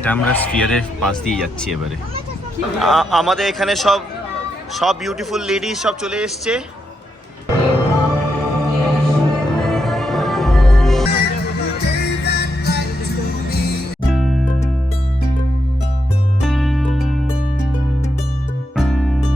এটা আমরা স্ফিয়ারের পাশ দিয়ে যাচ্ছি এবারে। আমাদের এখানে সব বিউটিফুল লেডিজ সব চলে এসছে।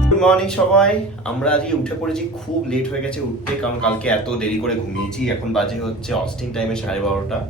গুড মর্নিং সবাই। আমরা আজকে উঠে পড়েছি, খুব লেট হয়ে গেছে উঠতে, কারণ কালকে এত দেরি করে ঘুমিয়েছি। এখন বাজে হচ্ছে অস্টিন টাইমে 12:30,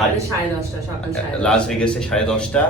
আর 10:30 লাস ভেগাসে 10:30।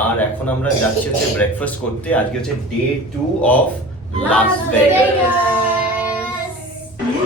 আর এখন আমরা যাচ্ছি হচ্ছে ব্রেকফাস্ট করতে। আজকে হচ্ছে day 2 of Las Vegas.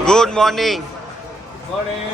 Good morning.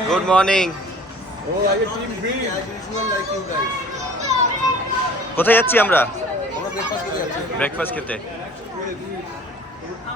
Good morning. কোথায় যাচ্ছি আমরা? ব্রেকফাস্ট খেতে।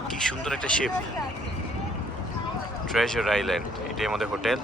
কি সুন্দর একটা শিপ, ট্রেজার আইল্যান্ড। এটাই আমাদের হোটেল।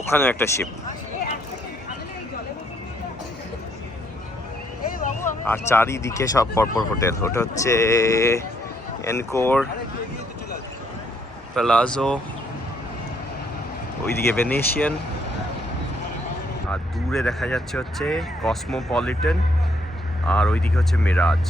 ওখানে একটা শিপ, আর চারিদিকে সব পরপর হোটেল। ওটা হচ্ছে এনকোর, প্যালাজো, ওইদিকে ভেনেশিয়ান, আর দূরে দেখা যাচ্ছে হচ্ছে কসমোপলিটন, আর ওইদিকে হচ্ছে মিরাজ।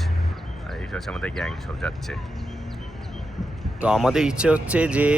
আর এটা হচ্ছে আমাদের গ্যাং সব যাচ্ছে। তো আমাদের ইচ্ছে হচ্ছে যে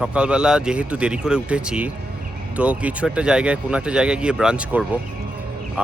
সকালবেলা যেহেতু দেরি করে উঠেছি, তো কিছু একটা জায়গায়, কোনো একটা জায়গায় গিয়ে ব্রাঞ্চ করব।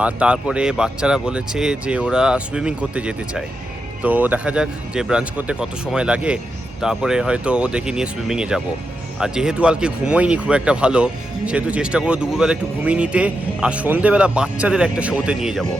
আর তারপরে বাচ্চারা বলেছে যে ওরা সুইমিং করতে যেতে চায়। তো দেখা যাক যে ব্রাঞ্চ করতে কত সময় লাগে, তারপরে হয়তো ওদেরকে নিয়ে সুইমিংয়ে যাব। আর যেহেতু কালকে ঘুমোইনি খুব একটা ভালো, সেহেতু চেষ্টা করবো দুপুরবেলা একটু ঘুমিয়ে নিতে, আর সন্ধেবেলা বাচ্চাদের একটা শোতে নিয়ে যাব।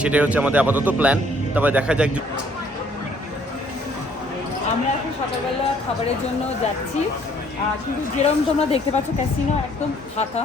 সেটাই হচ্ছে আমাদের আপাতত প্ল্যান। তারপরে দেখা যাক। আমরা এখন সকালবেলা খাবারের জন্য যাচ্ছি, কিন্তু যেরকম তোমরা দেখতে পাচ্ছ ক্যাসিনো একদম ফাঁকা,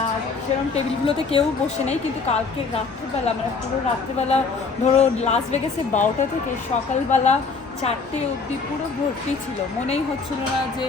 আর সেরকম টেবিলগুলোতে কেউ বসে নেই। কিন্তু কালকে রাত্রেবেলা, মানে পুরো রাত্রেবেলা ধরো লাস ভেগাসে 12টা থেকে সকালবেলা 4টে অবধি পুরো ভর্তি ছিল। মনেই হচ্ছিল না যে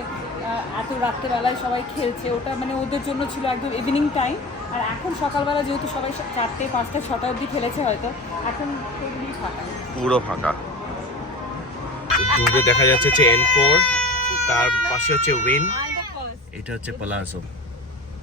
এত রাত্রেবেলায় সবাই খেলছে। ওটা মানে ওদের জন্য ছিল একদম ইভিনিং টাইম। আর এখন সকালবেলা যেহেতু সবাই 4টে, 5টা, 6টা অবধি খেলেছে, হয়তো এখন টেবিলই ফাঁকা, পুরো ফাঁকা। দূরে দেখা যাচ্ছে হচ্ছে এনকোর, তার পাশে হচ্ছে উইন, এটা হচ্ছে প্যালাজো।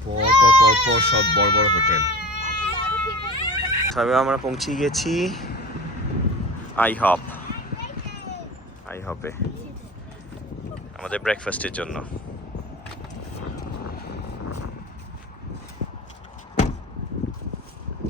পর সব বড় বড় হোটেল। তবে আমরা পৌঁছে গেছি আইহপে আমাদের ব্রেকফাস্টের জন্য।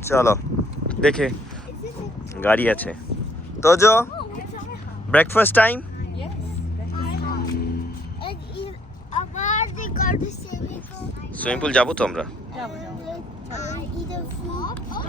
চলো দেখে, গাড়ি আছে। Tojo, breakfast time. Swimming pool যাবো তো আমরা।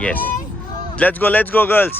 ইয়েস, লেটস গো গার্লস,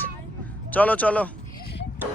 চলো চলো।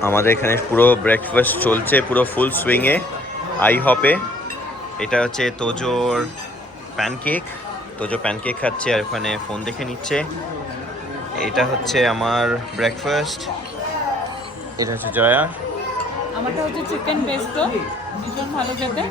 আমাদের এখানে পুরো ব্রেকফাস্ট চলছে পুরো ফুল সুইংয়ে আইহপে। এটা হচ্ছে তোজোর প্যানকেক। তোজো প্যানকেক খাচ্ছে আর ওখানে ফোন দেখে নিচ্ছে। এটা হচ্ছে আমার ব্রেকফাস্ট। এটা হচ্ছে জয়া। আমারটা হচ্ছে চিকেন পেস্টো, ভীষণ ভালো খেতে।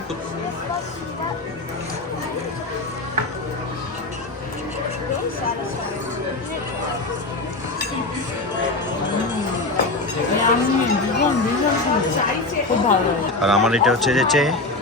খুব ভালো। আর আমার এটা হচ্ছে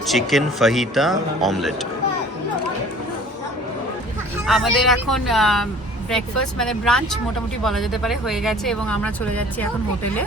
চিকেন ফাহিতা অমলেট। আমাদের এখন ব্রেকফাস্ট মানে ব্রাঞ্চ মোটামুটি বলা যেতে পারে হয়ে গেছে, এবং আমরা চলে যাচ্ছি এখন হোটেলে।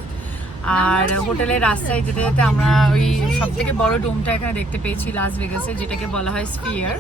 আর হোটেলের রাস্তায় যেতে যেতে আমরা ওই সব থেকে বড় ডোমটা এখানে দেখতে পেয়েছি লাস ভেগাসে, যেটাকে বলা হয় স্ফিয়ার।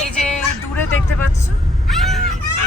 এই যে দূরে দেখতে পাচ্ছ,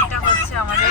এটা হচ্ছে আমাদের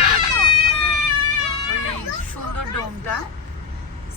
ওই সুন্দর ডোমটা,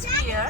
স্ফিয়ার।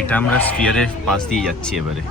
এটা আমরা স্ফিয়ারের পাশ দিয়ে যাচ্ছি এবারে।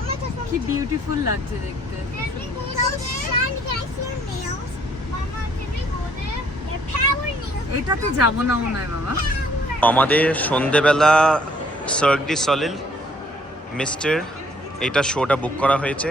কি বিউটিফুল লাগছে দেখতে। এটাতে যাবো না মনে হয় বাবা। আমাদের সন্ধেবেলা সার্ক ডি সলিল মিস্টার এইটা শোটা বুক করা হয়েছে।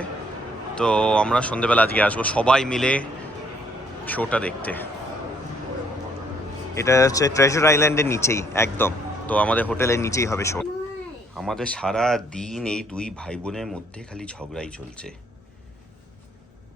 তো আমরা সন্ধেবেলা আজকে আসবো সবাই মিলে শোটা দেখতে। এটা হচ্ছে ট্রেজার আইল্যান্ডের নিচেই একদম, তো আমাদের হোটেলের নিচেই হবে শো। আমাদের সারা দিন এই দুই ভাই বোনের মধ্যে খালি ঝগড়াই চলছে।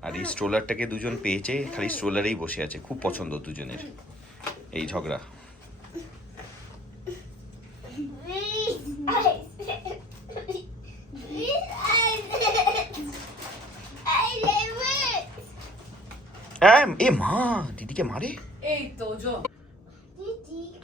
আর এই স্ট্রোলারটাকে দুজন পেয়েছে, খালি স্ট্রোলারেই বসে আছে। খুব পছন্দ দুজনের এই ঝগড়া। এ মা, দিদিকে মারে। এই তো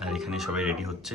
আর এখানে সবাই রেডি হচ্ছে।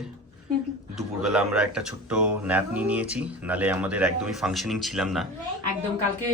দুপুরবেলা আমরা একটা ছোট্ট ন্যাপ নিয়ে নিয়েছি, নালে আমাদের একদমই ফাংশনিং ছিলাম না। একদম কালকে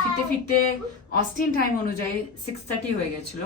ফিরতে ফিরতে অস্টিন টাইম অনুযায়ী 6:30 হয়ে গেছিল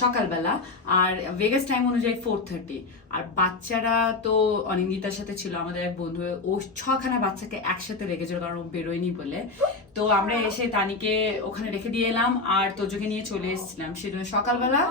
সকালবেলা, আর ভেগাস টাইম অনুযায়ী 4:30। আর বাচ্চারা তো অনিন্দিতার সাথে ছিল, আমাদের এক বন্ধু, ও 6খানা বাচ্চাকে একসাথে রেখেছিল কারণ ও বেরোয়নি বলে। তো আমরা এসে তানিকে ওখানে রেখে দিয়ে এলাম আর তোজোকে নিয়ে চলে এসেছিলাম। সেজন্য সকালবেলা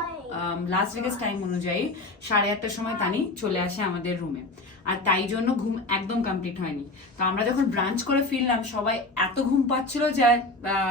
লাস ভেগাস টাইম অনুযায়ী 8:30টার সময় তানি চলে আসে আমাদের রুমে, আর তাই জন্য ঘুম একদম কমপ্লিট হয়নি। তো আমরা যখন ব্রাঞ্চ করে ফিরলাম সবাই এত ঘুম পাচ্ছিল যে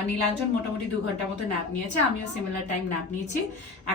নীলাঞ্জন মোটামুটি 2 ঘন্টার মতো ন্যাপ নিয়েছে, আমিও সিমিলার টাইম ন্যাপ নিয়েছি।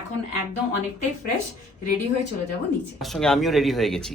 এখন একদম অনেকটাই ফ্রেশ, রেডি হয়ে চলে যাব নিচে। তার সঙ্গে আমিও রেডি হয়ে গেছি।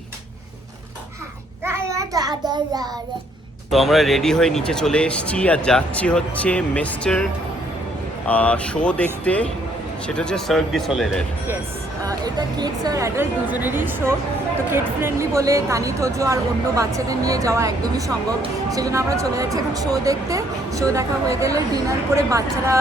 তো আমরা রেডি হয়ে নিচে চলে এসেছি আর যাচ্ছি হচ্ছে মিস্টার শো দেখতে, সেটা হচ্ছে সার্ক ডি সোলেলের। এটা কিডস আর অ্যাডাল্ট দুজনেরই শো। তো কিড ফ্রেন্ডলি বলে তানি, তোজো আর অন্য বাচ্চাদের নিয়ে যাওয়া একদমই সম্ভব, সেজন্য আমরা চলে যাচ্ছি এখন শো দেখতে। শো দেখা হয়ে গেলে ডিনার করে বাচ্চারা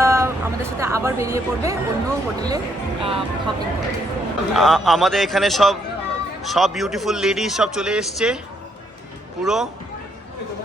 আমাদের সাথে আবার বেরিয়ে পড়বে অন্য হোটেলে শপিং করবে। আমাদের এখানে সব সব বিউটিফুল লেডিজ সব চলে এসছে পুরো।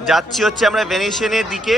যাচ্ছি হচ্ছে আমরা ভেনিশিয়ানের দিকে।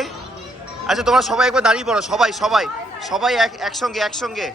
আচ্ছা তোমরা সবাই একবার দাঁড়িয়ে পড়ো, সবাই সবাই সবাই একসঙ্গে একসঙ্গে।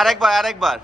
আরেকবার আরেকবার।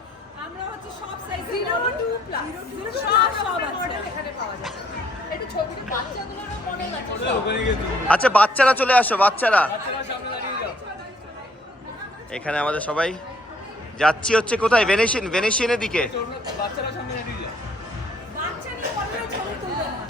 আচ্ছা বাচ্চারা চলে আসো, বাচ্চারা এখানে আমাদের সবাই যাচ্ছি হচ্ছে কোথায়, ভেনিশিয়ানের দিকে।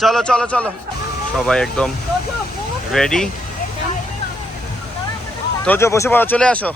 চলো চলো চলো, সবাই একদম রেডি। তোজো বসে পড়ো, চলে আসো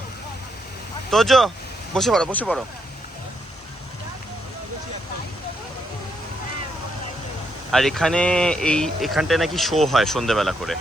তোজো, বসে পড়ো বসে পড়ো। আর এখানে এখানটায় নাকি শো হয় সন্ধ্যেবেলা করে।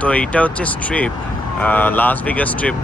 তো এইটা হচ্ছে স্ট্রিপ, লাস ভেগাস স্ট্রিপ।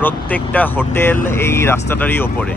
প্রত্যেকটা হোটেল এই রাস্তাটারই ওপরে।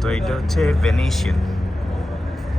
তো এইটা হচ্ছে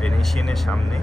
ভেনিশিয়ানের সামনে,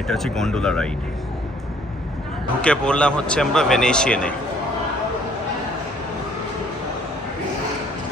এটা হচ্ছে গন্ডোলা রাইড। ঢুকে পড়লাম হচ্ছে আমরা ভেনিশিয়ানে।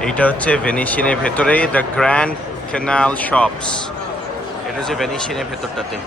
এইটা হচ্ছে ভেনিশিয়ানের ভেতরে দ্য গ্র্যান্ড ক্যানাল শপস। এটা হচ্ছে ভেনিশিয়ানের ভেতরটাতে।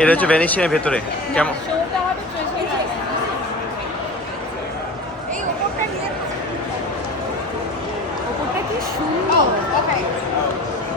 এটা হচ্ছে ভেনিশিয়ানের ভেতরে। কেমন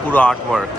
পুরো আর্টওয়ার্ক,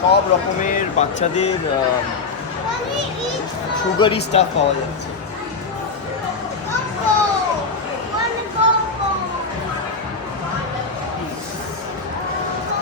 সব রকমের বাচ্চাদের সুগারি স্টাফ পাওয়া যাচ্ছে।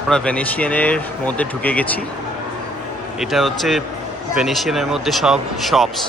আমরা ভেনিশিয়ানের মধ্যে ঢুকে গেছি। এটা হচ্ছে ভেনিশিয়ানের মধ্যে সব শপস,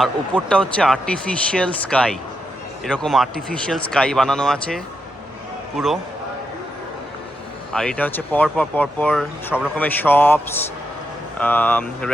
আর উপরটা হচ্ছে আর্টিফিশিয়াল স্কাই। এরকম আর্টিফিশিয়াল স্কাই বানানো আছে পুরো। আর এটা হচ্ছে পরপর সব রকমের শপস,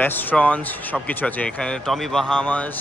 রেস্টুরেন্টস সব কিছু আছে এখানে। টমি বাহামাস,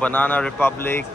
বানানা রিপাবলিক,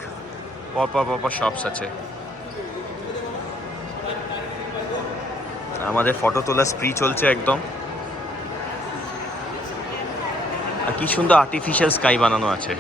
পরপর শপস আছে। আমাদের ফটো তোলার স্প্রি চলছে একদম। আর কি সুন্দর আর্টিফিশিয়াল স্কাই বানানো আছে।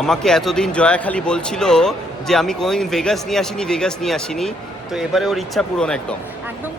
আমাকে এতদিন জয়া খালি বলছিল যে আমি কোনোদিন ভেগাস নিয়ে আসিনি, তো এবারে ওর ইচ্ছা পূরণ একদম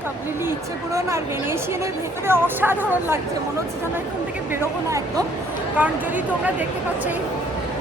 কমপ্লিটলি ইচ্ছে পূরণ। আর ভেনিশিয়ানের ভেতরে অসাধারণ লাগছে, মনে হচ্ছে যেন এখান থেকে বেরোবো না একদম। কারণ যদি তোমরা দেখতে পাচ্ছ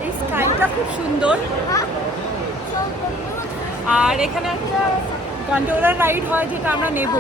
এই স্কাইটা খুব সুন্দর। আর এখানে একটা গন্ডোলার রাইড হয় যেটা আমরা নেব,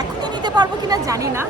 এখনই নিতে পারবো কিনা জানি না,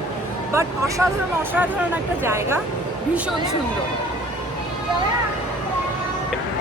বাট অসাধারণ একটা জায়গা, ভীষণ সুন্দর।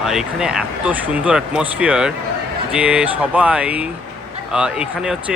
আর এখানে এত সুন্দর অ্যাটমসফিয়ার যে সবাই এখানে হচ্ছে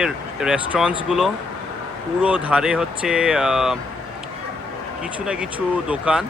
রেস্টুরেন্টসগুলো, পুরো ধারে হচ্ছে কিছু না কিছু দোকান।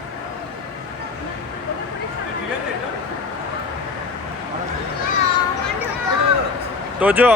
তোজো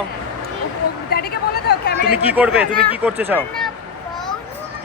ড্যাডিকে বলে দাও তুমি কি করবে, তুমি কি করতে চাও?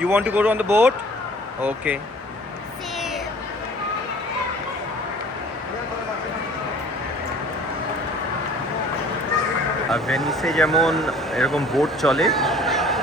You want to go on the boat? Okay. আর ভেনিসে যেমন এরকম বোট চলে,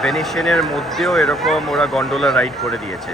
ভেনিশিয়ানের মধ্যেও এরকম ওরা গন্ডোলা রাইড করে দিয়েছে।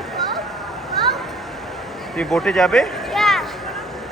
তুমি বোটে যাবে?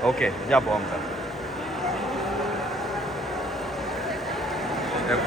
ওকে, যাবো আমরা।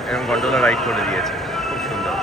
এরকম গন্ডোলা রাইড করে দিয়েছে, খুব সুন্দর।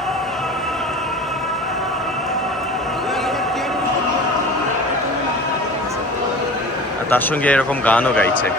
আর তার সঙ্গে এরকম গানও গাইছে।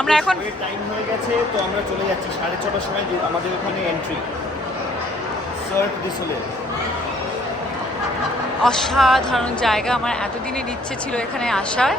আমরা এখন টাইম হয়ে গেছে, তো আমরা চলে যাচ্ছি 6:30টার সময়। আমাদের ওখানে এন্ট্রি। সার্ভ দি সোলেল। অসাধারণ জায়গা, আমার এতদিনের ইচ্ছে ছিল এখানে আসার,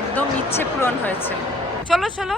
একদম ইচ্ছে পূরণ হয়েছে। চলো চলো,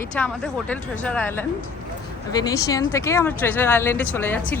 এইটা আমাদের হোটেল ট্রেজার আইল্যান্ড। ভেনিশিয়ান থেকে আমরা ট্রেজার আইল্যান্ডে চলে যাচ্ছি,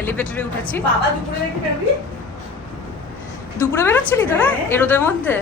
এলিভেটরে উঠেছি। দুপুরে বেরোচ্ছিলি তোরা এর ওদের মধ্যে?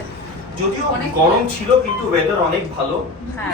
যদিও গরম ছিল কিন্তু ওয়েদার অনেক ভালো,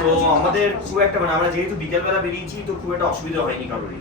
তো আমাদের খুব একটা মানে আমরা যেহেতু বিকেলবেলা বেরিয়েছি তো খুব একটা অসুবিধা হয়নি কারোরই।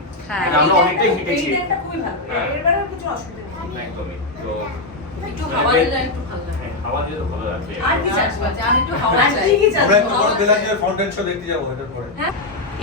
আমরা অনেকটাই হেঁটেছি। এইটা খুবই ভালো, এরবারে কিছু অসুবিধা নেই। একদমই। তো একটু হাওয়া দিলে একটু ভালো লাগে। হাওয়া দিলে তো ভালো লাগবে। আর কি চাস বাজে, আর একটু হাওয়া চাই। আমরা একটু বড় বেলাজের ফাউন্টেন শো দেখতে যাবো এটার পরে।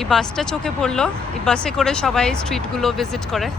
এই বাসটা চোখে পড়লো, এই বাসে করে সবাই স্ট্রিটগুলো ভিজিট করে।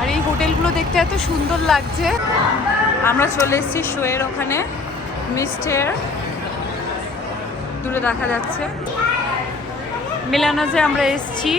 আর এই হোটেলগুলো দেখতে এত সুন্দর লাগছে। আমরা চলে এসেছি শোয়ের ওখানে, মিস্টের দূরে দেখা যাচ্ছে। মিলানোজে আমরা এসেছি।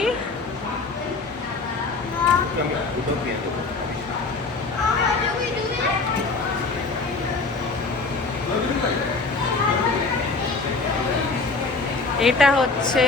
এটা হচ্ছে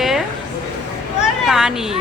পানি।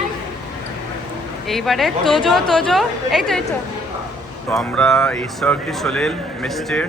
এইবারে তোজো তোজো, এই তো এই তো। তো আমরা এই সার্ভ দি সোলেল মিস্টের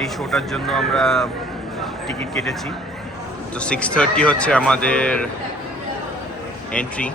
এই শোটার জন্য আমরা টিকিট কেটেছি। তো 6:30 হচ্ছে আমাদের এন্ট্রি,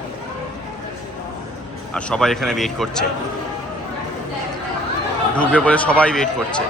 আর সবাই এখানে ওয়েট করছে, ঢুকবে বলে সবাই ওয়েট করছে।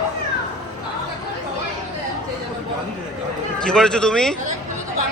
কি করেছো তুমি?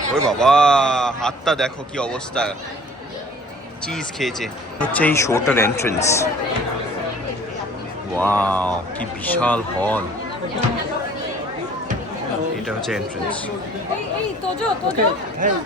ওরে বাবা, হাতটা দেখো কি অবস্থা, চিজ খেয়েছে। হচ্ছে এই শোটার এন্ট্রেন্স। ওয়াও, কি বিশাল হল। এটা হচ্ছে এন্ট্রেন্স। এই তোজো তোজো,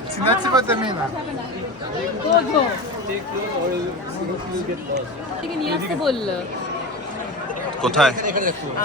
তোজো থেকে নিয়ে আসতে বললো। কোথায়?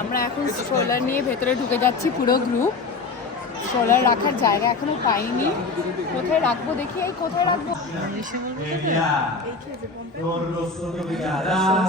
আমরা এখন স্ট্রলার নিয়ে ভেতরে ঢুকে যাচ্ছি, পুরো গ্রুপ। স্ট্রলার রাখার জায়গা এখনো পাইনি, কোথায় রাখবো দেখি। এই কোথায় রাখবো,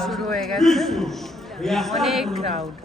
শুরু হয়ে গেছে, অনেক ক্রাউড।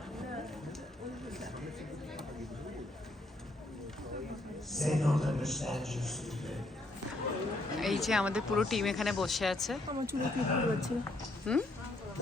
এই যে আমাদের পুরো টিম এখানে বসে আছে। আমার চুলে ক্লিপ করছে।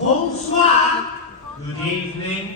Bonsoir, good evening,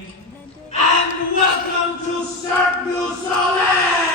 and welcome to Cirque du Soleil!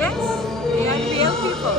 Yes, they are real people.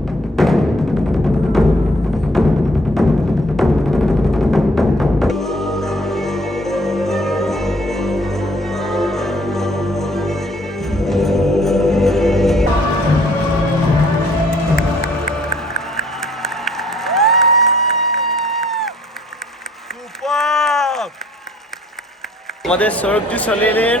আমাদের সার্ক ডু সলেলের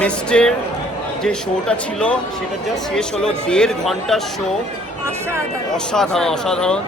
মিস্টের যে শোটা ছিল সেটা যা শেষ হলো, 1.5 ঘন্টার শো। অসাধারণ অসাধারণ,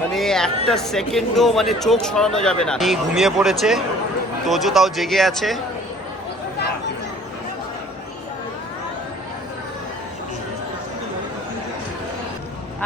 মানে একটা সেকেন্ডও মানে চোখ সরানো যাবে না। ঘুমিয়ে পড়েছে, তোজো তাও জেগে আছে।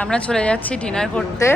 আমরা চলে যাচ্ছি ডিনার করতে।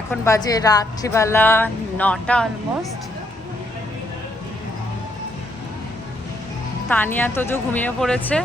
এখন বাজে রাত্রিবেলা 9টা অলমোস্ট। তানিয়া তো যে ঘুমিয়ে পড়েছে।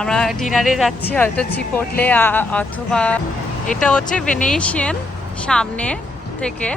আমরা ডিনারে যাচ্ছি হয়তো চিপোটলে অথবা এটা হচ্ছে ভেনেশিয়ান সামনে থেকে।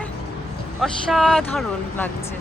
অসাধারণ লাগছে।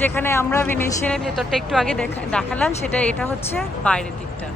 যেখানে আমরা ভেনেশিয়ানের ভেতরটা একটু আগে দেখালাম সেটা, এটা হচ্ছে বাইরের দিকটা।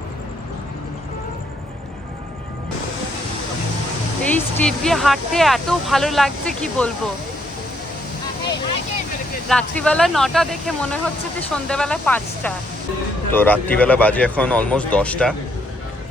এই স্ট্রিট দিয়ে হাঁটতে এত ভালো লাগছে কি বলবো। রাত্রিবেলা 9টা দেখে মনে হচ্ছে যে সন্ধ্যেবেলা 5টা। তো রাত্রিবেলা বাজে এখন অলমোস্ট 10টা,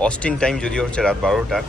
অস্টিন টাইম যদিও হচ্ছে রাত 12টা।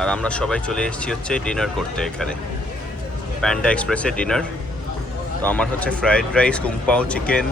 আর আমরা সবাই চলে এসেছি হচ্ছে ডিনার করতে এখানে, প্যান্ডা এক্সপ্রেসে ডিনার। তো আমার হচ্ছে ফ্রাইড রাইস, কুংপাও চিকেন,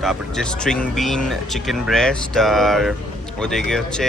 তারপর হচ্ছে স্ট্রিং বিন চিকেন ব্রেস্ট, আর ওদিকে হচ্ছে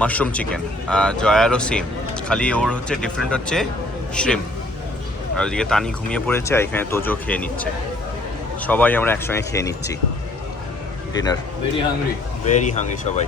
মাশরুম চিকেন। আর জয়ারও সেম, খালি ওর হচ্ছে ডিফারেন্ট হচ্ছে শ্রিম। আর ওদিকে তানি ঘুমিয়ে পড়েছে, আর এখানে তোজো খেয়ে নিচ্ছে। সবাই আমরা একসঙ্গে খেয়ে নিচ্ছি ডিনার। ভেরি হাংরি সবাই।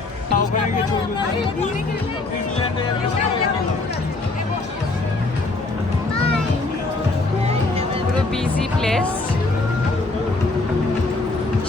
পুরো বিজি প্লেস।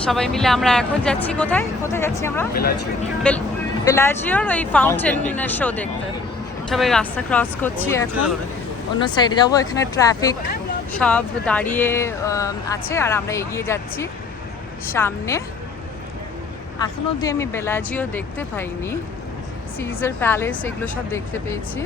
সবাই মিলে আমরা এখন যাচ্ছি কোথায় কোথায় যাচ্ছি আমরা? বেলাজিওর ওই ফাউন্টেন শো দেখতে। সবাই রাস্তা ক্রস করছি এখন, অন্য সাইডে যাবো। এখানে ট্রাফিক সব দাঁড়িয়ে আছে আর আমরা এগিয়ে যাচ্ছি সামনে। এখন অবধি আমি বেলাজিও দেখতে পাইনি, সিজার প্যালেস এগুলো সব দেখতে পেয়েছি।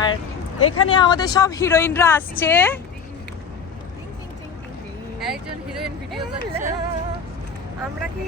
আর এখানে আমাদের সব হিরোইনরা আসছে। একজন হিরোইন ভিডিও করছে। আমরা কি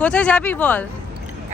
কোথায় যাবি বল?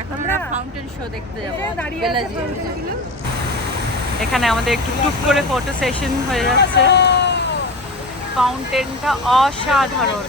এখন আমরা ফাউন্টেন শো দেখতে যাব বেলাজিও। এখানে আমাদের একটু টুক করে ফটো সেশন হয়ে যাচ্ছে। ফাউন্টেনটা অসাধারণ।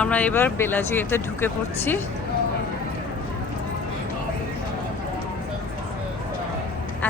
আমরা এবার বেলাজিওতে ঢুকে পড়ছি।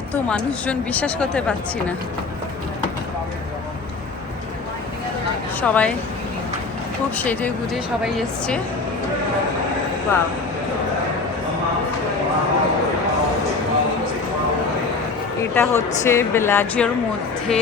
এত মানুষজন বিশ্বাস করতে পারছি না। সবাই খুব সেজে গুজে সবাই এসছে। বাহ, এটা হচ্ছে বেলাজিওর মধ্যে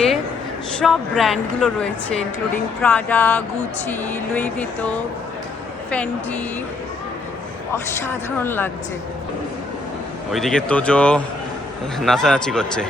সব ব্র্যান্ডগুলো রয়েছে, including Prada, Gucci, Louis Vuitton, Fendi. অসাধারণ লাগছে। ওইদিকে তোজো নাচানাচি করছে।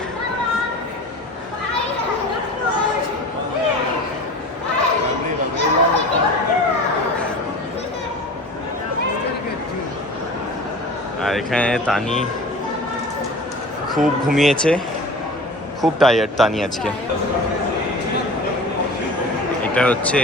আর এখানে তানি খুব ঘুমিয়েছে, খুব টায়ার্ড তানি আজকে। এটা হচ্ছে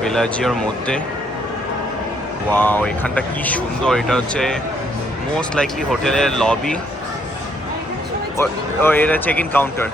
বেলাজিওর মধ্যে। ওয়াও, এখানটা কি সুন্দর। এটা হচ্ছে মোস্ট লাইকলি হোটেলের লবি। ও এটা চেক ইন কাউন্টার।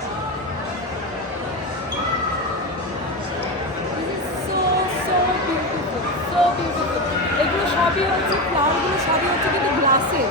এগুলো সবই হচ্ছে ফ্লাওয়ারগুলো সবই হচ্ছে কিন্তু গ্লাসের।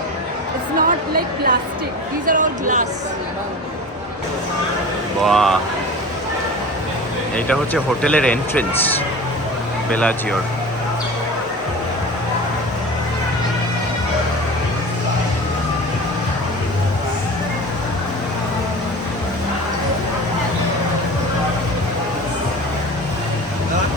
It's not like plastic, this are all glass. বাহ, এইটা হচ্ছে হোটেলের এন্ট্রেন্স বেলাজিওর।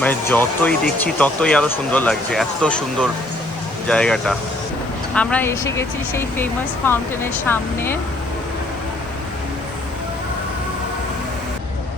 মানে যতই দেখছি ততই আরো সুন্দর লাগছে, এত সুন্দর জায়গাটা। আমরা এসে গেছি সেই ফেমাস ফাউন্টেনের সামনে।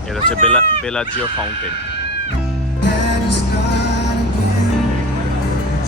এটা হচ্ছে বেলাজিও fountain.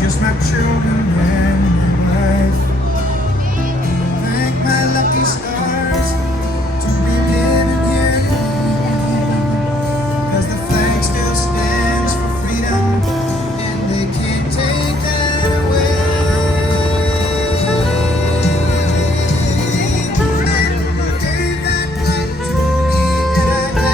Just my children and my wife. Thank my lucky stars.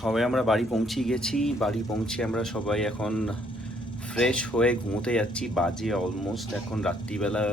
সবাই আমরা বাড়ি পৌঁছে গেছি। বাড়ি পৌঁছে আমরা সবাই এখন ফ্রেশ হয়ে ঘুমোতে যাচ্ছি। বাজে অলমোস্ট এখন রাত্রিবেলা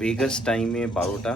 ভেগাস টাইমে 12টা।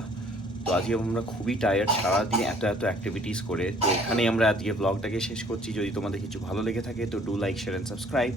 তো আজকে আমরা খুবই টায়ার্ড সারাদিন এত অ্যাক্টিভিটিস করে। তো এখানেই আমরা আজকে ব্লগটাকে শেষ করছি। যদি তোমাদের কিছু ভালো লেগে থাকে তো do like, share and subscribe,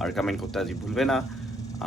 আর কমেন্ট করতে আজকে ভুলবে না।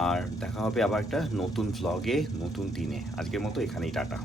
আর দেখা হবে আবার একটা নতুন ব্লগে নতুন দিনে। আজকের মতো এখানেই টাটা।